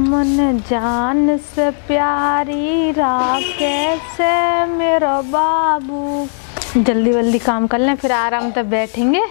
मन जान से प्यारी राकेश से मेरा बाबू। जल्दी जल्दी काम कर लें फिर आराम से बैठेंगे।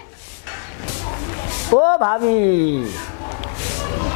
ओ भाभी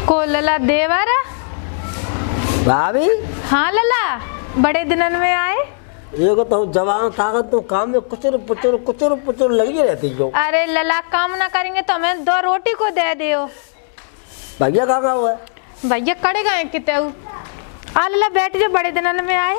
को लला देवर भाभी। हाँ लला, बड़े दिनन में आए। ये को तो जवान ताकत तो काम में कुचर पुचर लगी रहती जो। अरे लला काम ना करेंगे तो हमें 2 रोटी को दे दियो। भैया कहाँ हुआ है? भैया कड़े गए किते आ लला बैठ जाओ, बड़े दिनन में आए।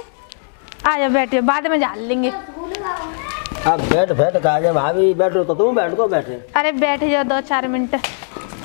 आ जाओ बैठ जाओ, बाद में जान लेंगे। अब बैठ कहा जाए भाभी, बैठो तो तुम बैठ को बैठे। अरे बैठ जाओ 2-4 मिनट।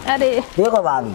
अरे देखो भाभी,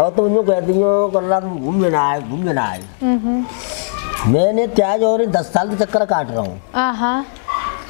और तुम यूँ कहती हो कल रात घूमने ना आए। मैंने त्याज और 10 साल के चक्कर काट रहा हूँ।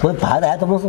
कोई फायदा है तुमसे?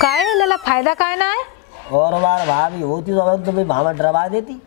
काहे लला फायदा काहे ना है? और बार भाभी होती तो तुम्हें भाव डरवा देती।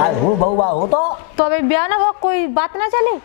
आज हूँ बहुआ हो तो अभी ब्याह ना हो, कोई बात ना चले।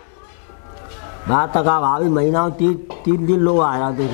बात तक भाभी महीना 3 दिन लोग आ रहा थे।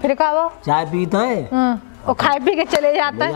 फिर का वो चाय पीता है और खाए पी के चले जाता है।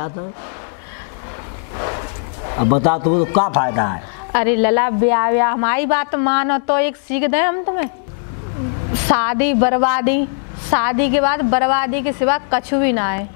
अब बता तुम्हें तो क्या फायदा है? अरे लला ब्याह हमारी बात मानो तो एक सीख दे हम तुम्हें। शादी के बाद बर्बादी के सिवा कछु भी ना है।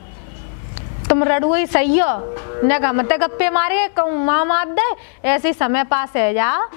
तुम रड़ुआ ही सही हो न, गमते गप्पे मारे कहूँ माँ मार दे, ऐसे ही समय पास है जा।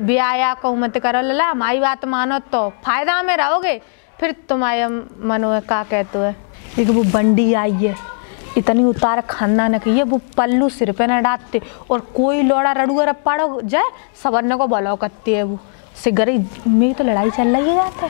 ब्याह कहूँ मत करो लला, हमारी बात मानो तो फायदा में रहोगे। फिर तुम्हारे मनो है का कहते है एक वो बंडी आई है, इतनी उतार खाना न कही, वो पल्लू सिर पे न डालते और कोई लोड़ा रड़ुआ रप्पाड़ो जाए सवरने को बलाओ करती है। वो सिगरी मेरी तो लड़ाई चल रही है जाते।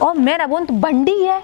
और मेरा बोन तो बंडी है,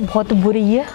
बहुत बुरी है।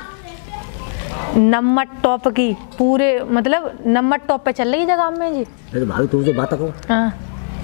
नंबर टॉप की पूरे मतलब नंबर टॉप पे चल रही जगह में जी। अरे भाभी तुमसे बात करो।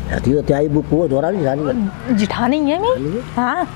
ऐसी तो त्याई बुक को दोरा नहीं जानी जिठानी है मैं। हाँ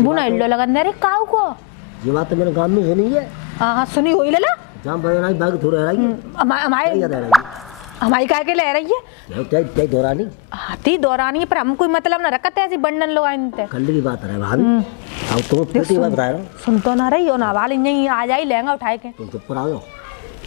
वो ना इल्लो लगन रे काऊ को। ये बात तो मेरे गांव में सुनी है। हाँ सुनी होई लला। जाम बना बाग थोड़ा है हमारी काय के ले रही है। त्याई दोरानी हाथी दौरानी पर हम कोई मतलब ना रखते ऐसी बंडन लोग आए। कल की बात है भाभी। अब तुम पिटी बात रहा है। सुन तो ना रही हो ना वाली नहीं आ जाई लहंगा उठाए के। तुम चुप रहो।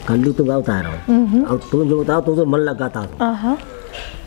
कल तुम गाँव बता रहा हूँ। अब तुम जो बताओ तुमसे मन लगाता हूँ।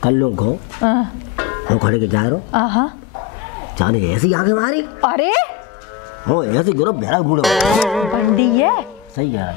कल लोग घो खड़े के जा रहो जाने ऐसी आगे मारी। अरे हो ऐसे गिरो बेरा बूढ़ो बंडी है। सही है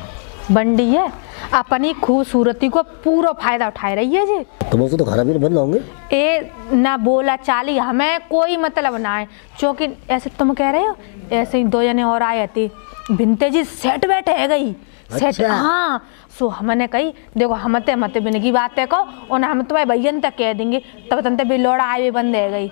बंडी है, अपनी खूबसूरती को पूरा फायदा उठा रही है जी। तुम तो घर में बंद होंगे। ए ना बोला चाली हमें कोई मतलब ना है, क्योंकि ऐसे तुम कह रहे हो ऐसे ही 2 जने और आए थे भिनते जी सेट बैठ है गई। सेट हाँ सो हमने कही देखो हमते मत बिन की बात है को और ना हम तुम्हारे भैया तक कह देंगे तब तंते भी लोड़ा आए भी बंद है गई।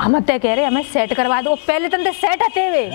हम ते कह रहे हमें सेट करवा दो। पहले तंते सेट हते वे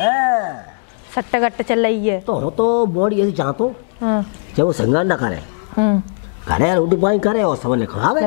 सट्टा गट्टा चल रही है तो बॉडी ऐसी चाहतो जब वो संगान ना करे करे रोटी पानी करे और समझ ले खावे।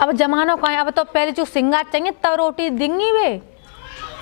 अब जमानो का है, अब तो पहले जो सिंगार चाहिए तब रोटी देंगी वे।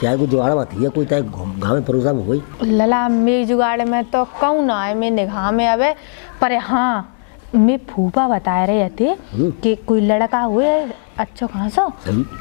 क्या कुछ जुगाड़ मत है कोई ताई गांव में परोसा में हुई लला मेरी जुगाड़ में तो कहूँ ना है मैं निगाह में अबे। पर हाँ मैं फूफा बता रहे थे कि कोई लड़का हुए अच्छा कहाँ सा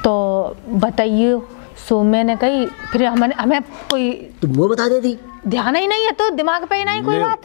तो बताइए। सो मैंने कही फिर हमें कोई तुम वो बता देती। ध्यान ही नहीं है तो दिमाग पे ही नहीं कोई बात।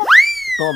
तो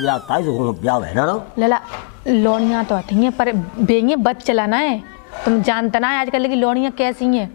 ब्याह है ना लला लौड़ियाँ तो आती हैं पर बेंगे बच चलाना है। तुम जानते ना आजकल की लौड़ियाँ कैसी हैं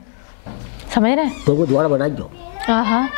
समझ रहे। तो वो जुगाड़ बनाइयो। हाँ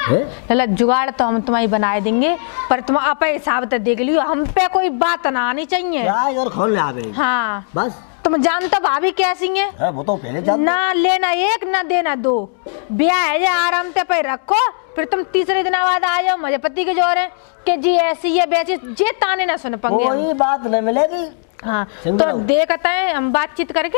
लला जुगाड़ तो हम तुम्हारी बनाए देंगे पर तुम अपने हिसाब से देख लियो, हम पे कोई बात ना आनी चाहिए। और खोल ले आवे। हाँ बस तुम जानते भाभी कैसी है वो तो पहले जानते। ना लेना 1 ना देना 2। ब्याह है ये आराम से पे रखो फिर तुम तीसरे दिन बाद आ जाओ मुझे पति के जोर है कि जी ऐसी है वैसी जे ताने ना सुन पाएंगे। कोई बात नहीं मिलेगी। हाँ तो देखते हैं हम बातचीत करके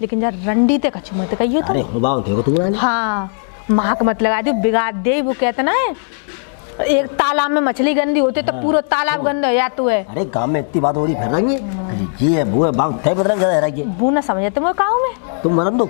लेकिन यार रंडी ते कछु मत कहियो तुम। अरे बात देखो तुम। हाँ माक मत लगा दियो बिगाड़ दे। वो कहते ना एक तालाब में मछली गंदी होती तो पूरा तालाब गंदा हो जाता है। अरे गांव में इतनी बात हो रही फिर रही है जी है वो है बात थे बदल जा रहा है वो ना समझे तुम गाँव में तुम मरन दो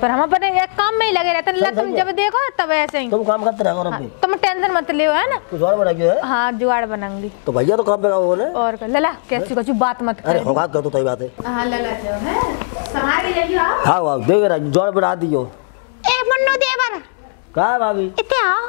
पर हम अपने एक काम में ही लगे रहते हैं। तुम जब देखो तब ऐसे ही तुम काम करते रहो। तुम टेंशन मत लियो है ना। कुछ और बनाइए है। हाँ जुगाड़ बनाऊंगी तो भैया तो काम पे वो ना और लला कैसी कुछ बात मत कर। अरे होगा कर तो सही बात है। हां लला जो है संभाल जाइयो आप। हां वाह देख रहा जोड़ बढ़ा दियो। ए मन्नू देवर का भाभी इते आओ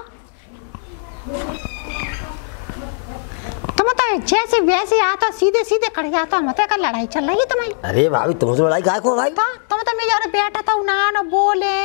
तुम तो जैसे वैसे आता सीधे सीधे खड़ जाता मत का लड़ाई चल रही है तुम्हारी। अरे भाभी तुमसे लड़ाई काय को भाई? तुम तो मेरे यार बैठा था ना बोले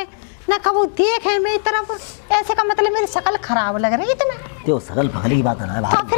ना कबू देखे मेरी तरफ, ऐसे का मतलब मेरी शकल खराब लग रही है तुम्हें। तो शकल पकड़ी की बात है ना भाभी,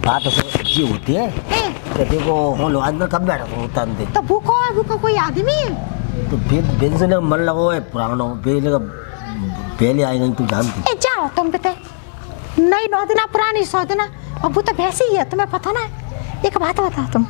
बात तो अच्छी होती है कि देखो हम लोग आदमी कब बैठा तो होता नहीं तो भूखो कोई आदमी है तो बेन से मन लगो है पुराना बेले का पहले आई नहीं तू जानती। जाओ तुम बता नई 9 दिन पुरानी 100 दिन अब वो तो वैसे ही है तुम्हें पता ना। एक बात बता तुम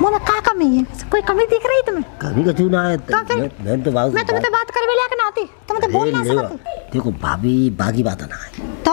मुझे क्या कमी है? कोई कमी दिख रही तुम्हें? कभी कछु ना है मैं तो बात कर लेके ना आती तुम तो बोल ना सकती। देखो भाभी बाकी बात ना है तो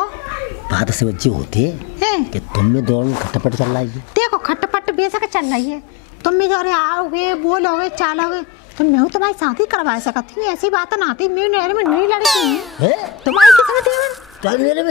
बात से बच्चे होते हैं कि तुम में दोनों खटपट चल रही है। देखो खटपट बेशक चल रही है, तुम में जो आओगे बोलोगे चालोगे तो मैं तुम्हारी शादी करवा सकती हूँ, ऐसी बात ना आती। मेरी नजर में नई लड़की है तुम्हारी किस्मत है। मेरी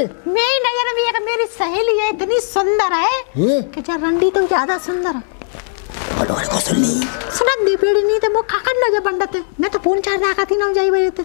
नजर में एक मेरी सहेली है इतनी सुंदर है कि रंडी तो ज्यादा सुंदर है। सुनत पेड़ी नहीं तो वो खाकर न जा पंडित मैं तो फोन चार रखा थी ना जाई वजह तो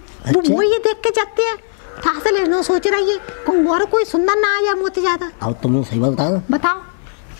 वो ये देख के जाते हैं था लेना सोच रही है कौन और कोई सुंदर ना आ जाए मोती ज्यादा। अब तुम सही बात बताओ।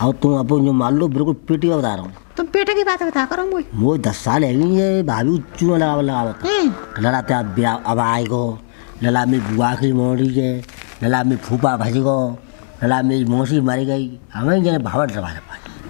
अब तुम अब जो मान लो बिल्कुल पेटी का बता रहा हूँ। तुम पेटे की बात बता करो वो 10 साल है भाभी चूना लगा लड़ाते अब आएगो लला में बुआ की मोड़ी के लला में फूफा भजी गो लला में मौसी मर गई हमें जने भावट रवा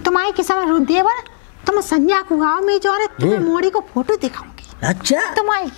तुम्हारी किस्म देवर तुम संज्ञा को आओ मैं जो तुम्हें मोड़ी को फोटो दिखाऊंगी। अच्छा तुम्हारी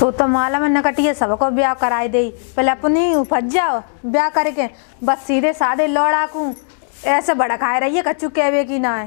तो माला में नकटिए सबको ब्याह कराई दे पहले अपनी उपज जाओ ब्याह करके बस सीधे साधे लौड़ा को ऐसे बड़ा खाए रही है कच्चू कहवे की ना है।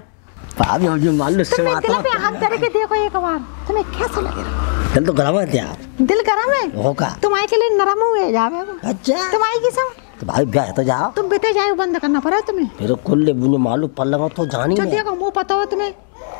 भाभी हम जो मान लो से बात दिल पे हाथ करके देखो एक बार तुम्हें कैसा लगेगा? दिल तो गरम है क्या? दिल गरम है होगा तुम्हारे के लिए नरम हुए जावे। अच्छा तुम्हारी किस्म तो भाई ब्याह तो जाओ तुम बेटे जाओ बंद करना पड़ा तुम्हें फिर कुल्ले मुझे मालूम पल्ला तो जानी है देखो मुंह पता हो तुम्हें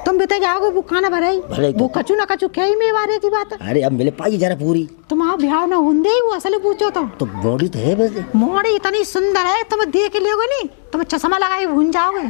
तुम बेटे जाओगे वो खाना भराई वो कचू ना कचू खाई में बारे की बात है। अरे अब मेरे पाई जरा पूरी तुम आ ब्याह ना होंदे ही वो असल पूछो तो बॉडी तो है वैसे मोड़ी इतनी सुंदर है तुम देख लोगे नहीं तुम चश्मा लगाए भून जाओगे।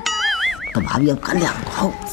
तो भाभी अब कर ले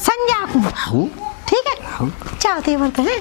संज्ञा को ठीक है चाहो देवर कहे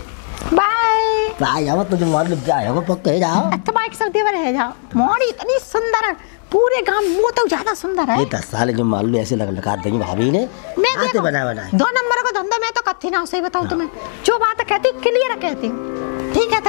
बाय बाय अब तो जो मान लो ब्याह होगा पक्का है जाओ तुम्हारे के साथ देवर है जाओ मोड़ी इतनी सुंदर है पूरे गांव वो तो ज्यादा सुंदर है। ये 10 साल जो मान लो ऐसे लगा देंगे भाभी ने आते बना 2 नंबर का धंधा मैं तो कथी ना सही बताऊं तुम्हें जो बात कहती क्लियर कहती ठीक है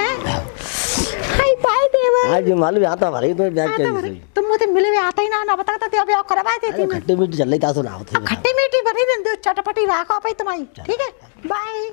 हाय बाय देवर आज मान लो आता भरे तो ब्याह कैसे तुम मुझे मिले हुए आता ही ना बताता तो ब्याह करवा देती मैं। खट्टी मीठी चल रही था सुनाओ थे खट्टी मीठी बनी दे चटपटी राखो भाई तुम्हारी ठीक है बाय।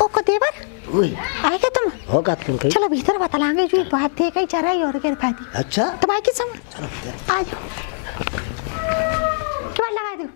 ओ को देवर ओए आएगा तुम होगा तुम कहीं चलो भीतर बतलाएंगे जो बात थे कहीं चल रही और क्या फायदी। अच्छा तुम्हारी की समझ चलो आ जाओ क्या लगा दो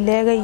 ले गई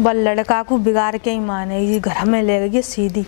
बल लड़का को बिगाड़ के ही माने घर में ले गई सीधी।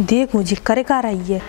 देख मुझे करे का रही है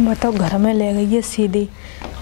बताओ घर में ले गई है सीधी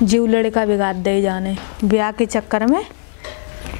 जीव लड़का बिगाड़ दे जाने ब्याह के चक्कर में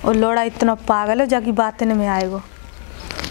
और लोड़ा इतना पागल हो जाकी बातें में आएगो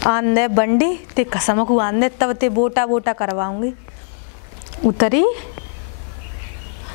आंदे बंडी ते कसम को आंदे तब ते बोटा बोटा करवाऊंगी उतरी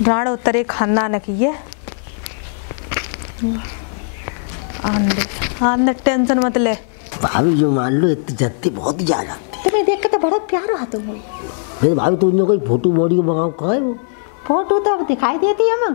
राण उतरे खानदान की है आंदे आंदे टेंशन मत ले भाभी जो मान लो इतनी जत्ती बहुत ही जा जाती तुम्हें देख के तो बड़ा प्यार हुआ तुम्हें। फिर भाभी तुम जो कोई फोटो मोड़ी को मंगाओ कहाँ है वो फोटो तो अब दिखाई देती है हम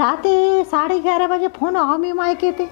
रात 11:30 बजे फोन आओ में माई के थे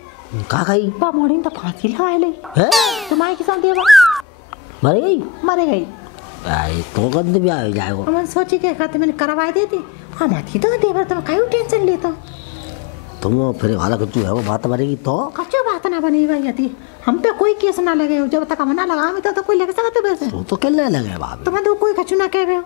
कहाँ गई बा मोड़ी तो फांसी लगा ले तुम्हारे के साथ देवा मर गई आई तो कद भी आ जाएगा हम सोची के खाते मैंने करवाई देती हम आती तो देवर तुम काहे टेंशन लेता तुम फिर वाला कुछ है वो बात बनेगी तो कच्चो बात ना बनी भाई यदि हम पे कोई केस ना लगे हो, जब तक हम ना लगा में तो कोई लग सकता वैसे। तो कहने लगे भाभी तुम्हें तो कोई कछु ना कह रहे हो।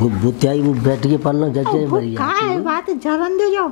वो त्याई वो बैठ के पढ़ना जज वो मरी का है बात जरन दे जाओ।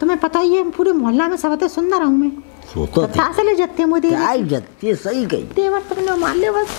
तुम्हें पता ही है पूरे मोहल्ला में सबसे सुंदर हूं मैं। सो तो से ले जाते मुझे क्या जत्ती सही गई देवर तुमने मान ले बस।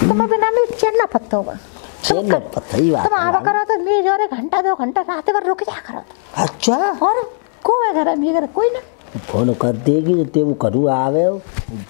तुम्हें बिना में चलना पत्ता होगा। चल पता ही बात तुम आवा करो तो ले जाओ रे घंटा 2 घंटा रात भर रुक जा करो। अच्छा और को है घर में अगर कोई ना फोन कर देगी ते वो करू आवे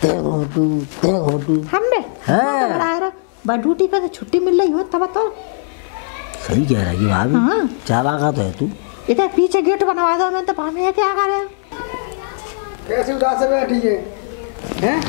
ते होटू हमने हां बा ड्यूटी पे तो छुट्टी मिल रही हो तब तो सही कह रही है भाभी। हाँ। चावा का तो है तू इधर पीछे गेट बनवा दो। मैं तो भाभी क्या कर रहे हो कैसे उदास से बैठी है हैं?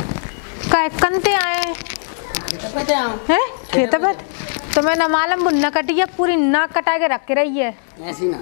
काय कंते आए हैं खेत पे तुम्हें न मालूम वो नकटिया पूरी नाक कटा के रख के रही है ऐसी ना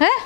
हैं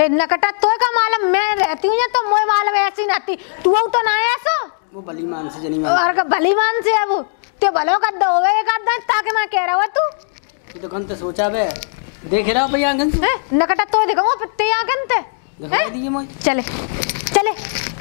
ए नकटा तो का मालूम मैं रहती हूं या तो मोय मालूम ऐसी नाती तू तो ना है ऐसा वो भली मान से जनी मान और का भली मान से अब ते भलो का दोवे का दन ताके मैं कह रहा हूं तू ये तो गंत सोचा बे देख रहा भैया गंत हैं नकटा तो दिखाऊं पत्ते आ गंते दिखा दिए मोय चले चले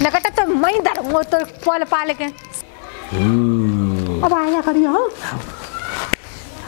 नकटा तो मैं धरूंगा तो पोल पाल के अब आया करियो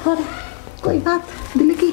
और कोई बात दिल की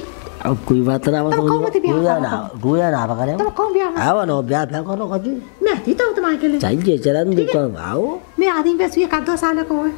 अब कोई बात ना तब कौन मत ब्याह रोया ना पकड़े तब कौन ब्याह आओ ना ब्याह फेंको करो कभी मैं आती तो तुम्हारे के लिए चाहिए चलन दुकान आओ मैं आदमी पे सुई 1-2 साल को है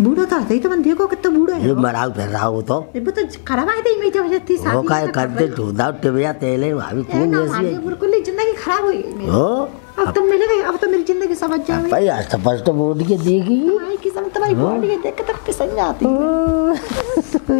बूढ़ा तो है तो मन देखो कितना बूढ़ा है ये मराल फिर रहा हो तो ये तो खराब है मैं जब जत्ती शादी वो काय करते ढूंढा टिबिया तेले भाभी तू जैसी है बिल्कुल जिंदगी खराब हुई मेरी हो अब तो मिल गई। अब तो मेरी जिंदगी समझ जाओ भाई आज तो फर्स्ट बोर्ड के देगी भाई की समझ तुम्हारी बॉडी देख के तक पिसन जाती है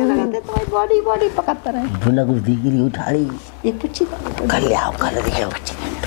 लगाते तुम्हारी बॉडी पकड़ता रहे बिना कुछ दिखरी उठाड़ी एक कुछ कर ले आओ कर दिखे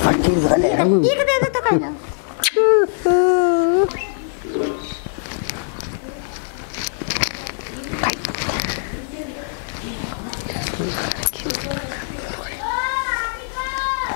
फटी कर ले एक दे दे तो कह जा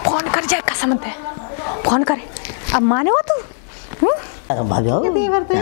फोन कर जाए कसम ते फोन करे अब माने हो तू भाभी हो देवर तो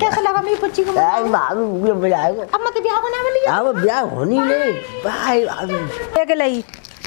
कैसा लगा मेरी बच्ची को भाभी मुझे मजा आएगा अब मत ब्याह बना में लिया अब ब्याह होनी नहीं भाई भाभी एक लई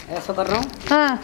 ऐसा कर रहा हूं हां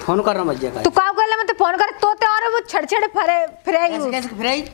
फोन कर रहा हूं भैया का तू का कर ले मैं तो फोन कर तोते और वो छड़छड़ फिरेगी कैसे कैसे फिराई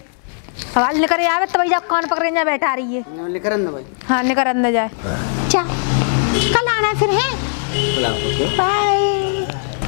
हवाल निकर आवे तब जा कान पकड़े जा बैठा रही है लिख रहा ना भाई हां निकर अंदर जाए चा कल आना फिर है बुलाओ ओके बाय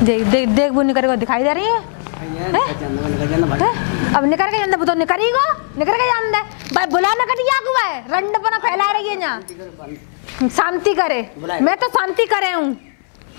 देख देख देख वो निकर को दिखाई दे रही है भैया निकल जाना भाई हैं? अब निकर के अंदर तो निकरेगो निकर के अंदर भाई बुला न कटिया को है रंडपना फैला रही है यहां शांति करे मैं तो शांति करे हूं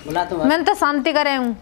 बुला तो मैं तो शांति करे हूं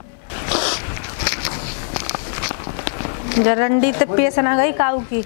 जरंडी तो पेश ना गई काऊ की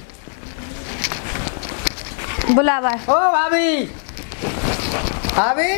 बुला भाई ओ भाभी भाभी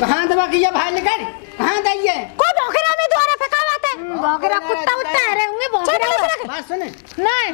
कहां दबा किया भाई निकल कहां दइए को भौंकरा में द्वारा फेंका बात है भौंकरा कुत्ता उत्ता है रे होंगे भौंकरा बात सुने नहीं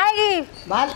आएगी बाल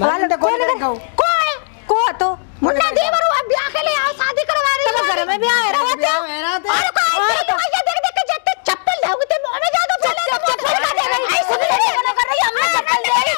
वाल तो कौन है को है को तो मुन्ना देवर अब ब्याह के लिए आओ शादी करवा रही चलो घर में भी आ रहा है और को देख देख के जब चप्पल लाओगे तो मुंह में जा दो चले चप्पल का दे रही आई सुन रही है कर रही है हमने चप्पल दे रही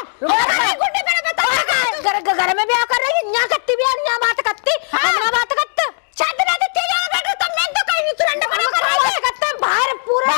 गुंडे मेरे बता घर में भी आ कर रही है यहां कत्ती भी यहां बात करती हमरा बात करते छत ना देते जा बैठो तब मैं तो कहीं तुरंत बना कर रही बात करते बाहर पूरा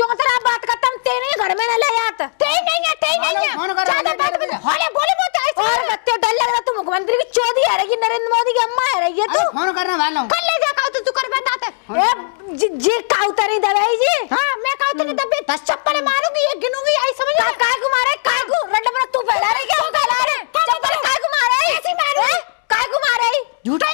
चौतरा बात करता हम तेरे घर में न ले जात ते नहीं है फोन कर ज्यादा बात में होले बोले बोलते ऐसे और कत्ते डर लग रहा तू मुख्यमंत्री की चौधी है रही नरेंद्र मोदी की अम्मा है रही है तू फोन करना वाला हूं कल ले जा काऊ तो तू कर बताते ए जी काउतरी दवाई जी हां मैं काऊ तो दबे 10 चप्पल मारूंगी एक गिनूंगी आई समझ काय को मारे काय को रंड पर तू फैला रही क्या फैला रहे चप्पल काय को मारे ऐसी मारू काय को मारे झूठा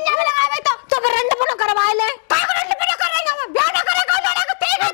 इंजा में लगावे तो रंड पर करवा ले काय को रंड पे कर रही मैं ब्याह ना करेगा लड़ा को तेरा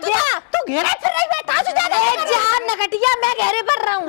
तू घेरा फिर रही बैठा सु जा ए जान नगटिया मैं घेरे पर रहा हूं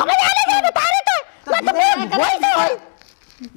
समझ आ ले बता रहे थे मैं तो वही से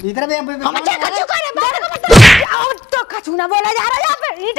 भीतर भी हम क्या कछु करे बाहर का मतलब तो कछु ना बोला जा रहा है यहाँ पे ईट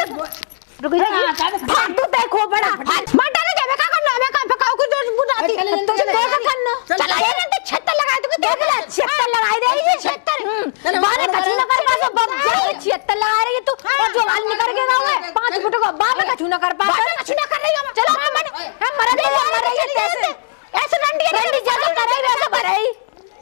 रुक जा तू देखो बड़ा मटा ने देवे का करना मैं का पकाओ को जो बुलाती तो क्या करना चला ये ना तो छत्तर लगा दूंगी देख ले छिहत्तर लगाई देगी छत्तर बारे कछु ना कर पास बम जाए 76 लगा रही है तू और जो हाल निकल के गाँव है 5 फुट को बाप कछु ना कर पास कछु ना कर रही हूं चलो हम मर रही है कैसे ऐसे रंडी जगह कर रही वैसे भराई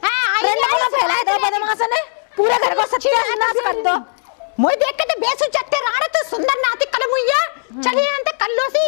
हां रंडी को फैलाए दो बदमाश ने पूरे घर को सत्यानाश कर दो मोय देख के तो बेसु चट्टे राणे तो सुंदर नाती कलमुइया चलिए अंत कल्लो सी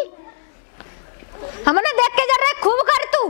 हमने देख के जरा खूब कर तू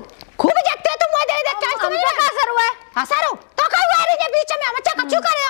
खूब जगते हो तुम मुझे देख के समझ में का असर हुआ है असर हो तो का हुआ रे बीच में हम अच्छा कछु करे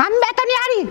हम मैं तो नहीं आ रही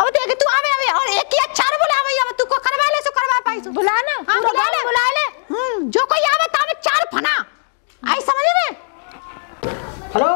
अब देख तू आवे आवे और एक ही अच्छा रे बुलावे अब तू को करवा ले सो करवा पाई सो बुला ना, हां बुला ले जो कोई आवे तावे चार फना आई समझ में। हेलो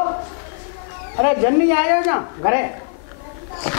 अरे जन्नी आए हो ना घरे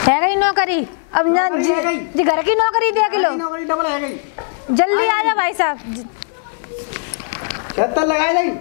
है गई नौकरी अब ना नौकरी है गई। जी घर की नौकरी देख लो नौकरी डबल है गई जल्दी आ जा भाई साहब 76 लगाए नहीं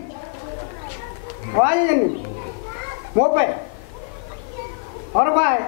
आवाज जन्नी मुंह पे और क्या है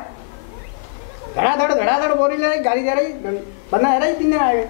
धड़ाधड़ बोरी ले रही गाड़ी दे रही बंदा है रही 3 दिन आए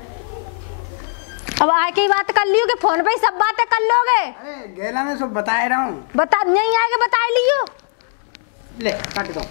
अब आके ही बात कर लियो कि फोन पे ही सब बातें कर लोगे। अरे गेला में सब बता रहा हूँ बता नहीं आएगा बता लियो ले काट दो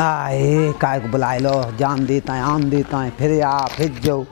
आए काय को बुला लो जान देता है आन देता है फिर आ फिर जाओ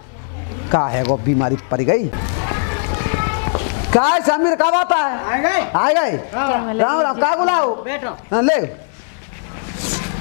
का है वो बीमारी पड़ गई काय समीर का बात है आ गए राम राम का बुलाओ बैठो हाँ, ले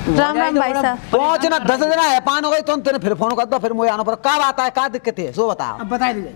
राम राम भाई साहब पहुंच ना 10 दिन है पान हो गई तो तेने फिर फोन कर दो फिर मुझे आना पर का बात है का दिक्कत है सो बता अब बता दीजिए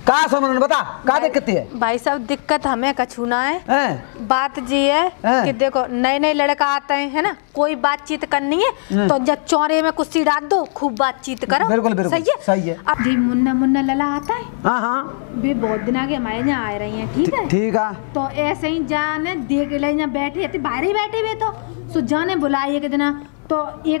का समझ बता का दिक्कत है भाई साहब दिक्कत हमें कछु ना है हैं? बात जी है हैं? कि देखो नए नए लड़का आते हैं है ना कोई बातचीत करनी है तो जब चौरे में कुर्सी डाल दो खूब बातचीत करो बिल्कुल, बिल्कुल, सही है। अब जी मुन्ना मुन्ना लला आता है हाँ हाँ वे बहुत दिन आगे हमारे यहाँ आ रही हैं ठीक है ठीक है तो ऐसे ही जाने देख ले यहाँ बैठे थे बाहर ही बैठे हुए तो सो जाने बुलाए एक दिन तो एक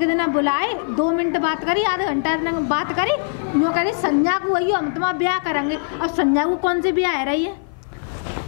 दिन बुलाए 2 मिनट बात करी आधा घंटा बात करी नो करी संध्या को वही हम तुम्हारा ब्याह करेंगे अब संध्या को कौन से ब्याह रही है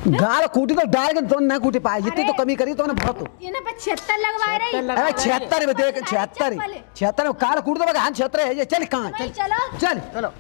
गाल कूटी तो डाल के तो नहीं कूटी पाए जितनी तो कमी करी तो बहुत इन्हें पे 76 लगवा रही अरे 76 में देख 76 में काल कूट दो हाँ 76 है ये चल कहाँ चल चलो चल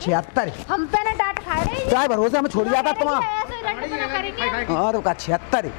76 हम पे ना डांट खा रही क्या भरोसे हमें छोड़ जाता तुम ऐसे ही रट बना करेंगे और का 76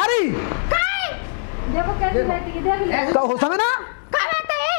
अरे देखो कैसी बैठी है देख ले का हो समय ना का बात है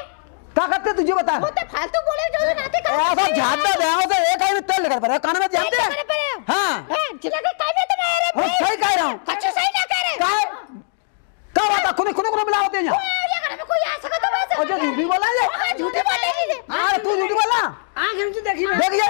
क्या करते तुझे बता वो तो फालतू बोले जो नाते कर ऐसा जाता है ऐसा एक आई में तेल लगा पड़ा कान में जानते हैं हाँ जिला के काय में तो मैं रे और सही कह रहा हूँ कछु सही ना करे का बात है कोने मिला होते हैं ये घर में कोई आ सका तो बस और जो झूठी बोला है झूठे बोलेगी अरे तू झूठी बोला आंख में देखी देखिए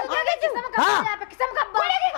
हाँ किस्म का बोलेगी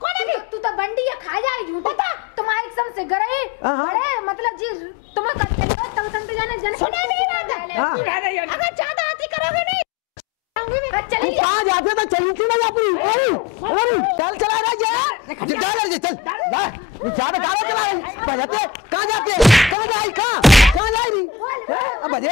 कौन है तू तो बंडी है खा जाए झूठी तुम्हारी कसम से गरे बड़े मतलब जी तुम्हें करते हो तब तक जाने जन सुना नहीं बात हाँ अगर ज्यादा आती करोगे नहीं तू कहाँ जाते तो चलती ना अपनी अरे चल चला रहा जा चल ज्यादा गाड़ी चला बजाते कहाँ जाते कहाँ जाए कहाँ जाए रही अब बजे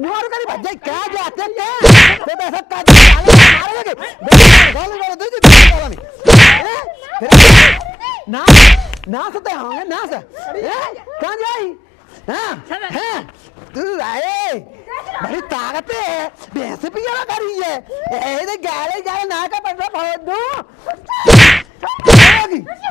न्यूर करी बज जाए क्या जाते क्या तो ऐसा काज मारेंगे ना ना सते होंगे ना से कहाँ जाए हाँ तू आए बड़ी ताकत है भैंस भी क्या करी है ऐसे गाले ना का पता बहुत दो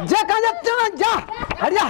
जा कहाँ जाते हो जा हट जा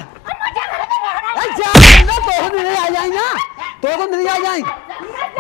जा ना तो नहीं आ जाएंगे तो नहीं आ जाएंगे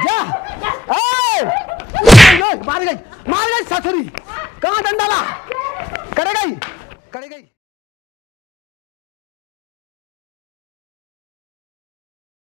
जा मार गई ससुरी कहाँ डंडाला करे गई